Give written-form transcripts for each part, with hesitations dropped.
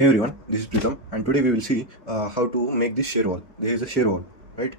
Hey everyone, this is Pritham, and today we will see how to make this shear wall. This is the shear wall, right?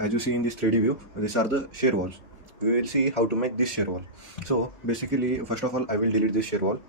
As you see in this 3D view, these are the shear walls. We will see how to make this shear wall. So basically, first of all, I will delete this shear wall.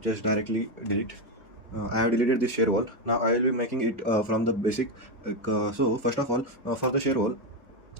Just directly delete. I have deleted this shear wall. Now I will be making it from the basic. So first of all, for the shear wall,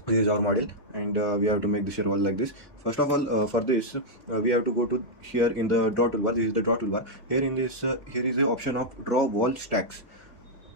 this is our model, and we have to make the shear wall like this. First of all, for this, we have to go to here in the draw toolbar. This is the draw toolbar. Here in this, here is the option of draw wall stacks.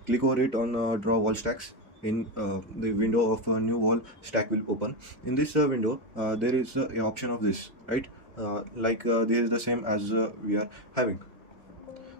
Click over it on draw wall stacks. In the window of a new wall stack will open. In this window, there is an option of this, right? There is the same as we are having.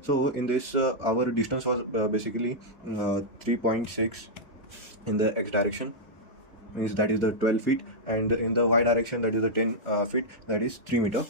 So in this, our distance was basically 3.6 in the x direction, means that is the 12 feet, and in the y direction, that is the 10 feet, that is 3 meter.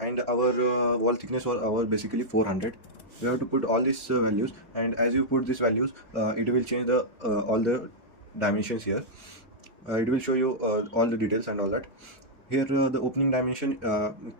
And our wall thickness was our basically 400. We have to put all these values, and as you put these values, it will change the all the dimensions here. It will show you all the details and all that. Here the opening dimension,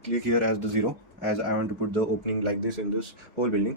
click here as the 0, as I want to put the opening like this in this whole building.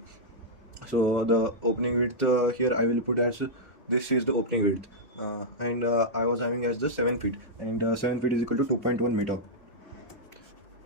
So the opening width here I will put as this is the opening width, and I was having as the 7 feet, and 7 feet is equal to 2.1 meter,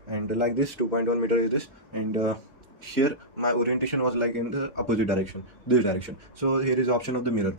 and like this 2.1 meter is this. And here my orientation was like in the opposite direction, this direction. So here is the option of the mirror.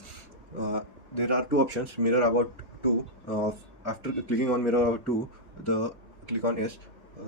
There are two options: mirror about 2. After clicking on mirror about 2, the click on yes,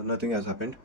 nothing has happened.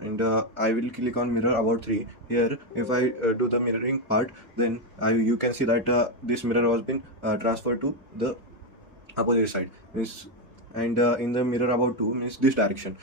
And I will click on mirror about 3. Here if I do the mirroring part, then you can see that this mirror has been transferred to the opposite side, means. And in the mirror about 2 means this direction,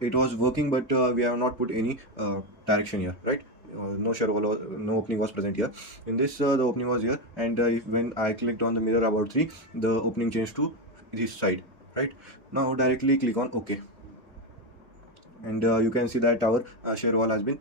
it was working, but we have not put any direction here, right? No shear wall or no opening was present here. In this the opening was here, and when I clicked on the mirror about 3, the opening changed to this side, right? Now directly click on OK, and you can see that our shear wall has been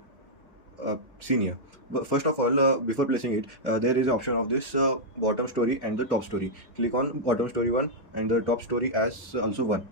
seen here. But first of all, before placing it, there is an option of this bottom story and the top story. Click on bottom story 1 and the top story as also 1.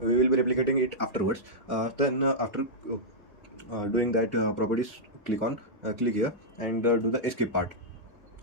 We will be replicating it afterwards. Then after doing that properties, click here and do the escape part,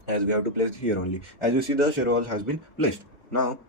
as we have to place here only. As you see, the shear wall has been placed. Now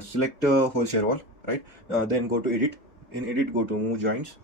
select whole shear wall, right? Then go to edit. In edit, go to move joints.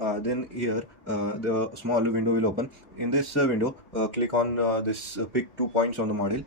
Then here the small window will open. In this window, click on this pick 2 points on the model.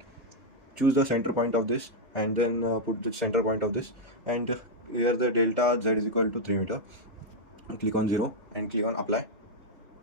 Choose the center point of this, and then put the center point of this, and here the delta z is equal to 3 meter. Click on 0 and click on apply.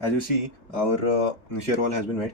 As you see, our shear wall has been made,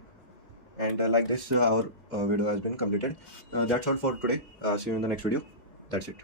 and like this our video has been completed. That's all for today. See you in the next video. That's it.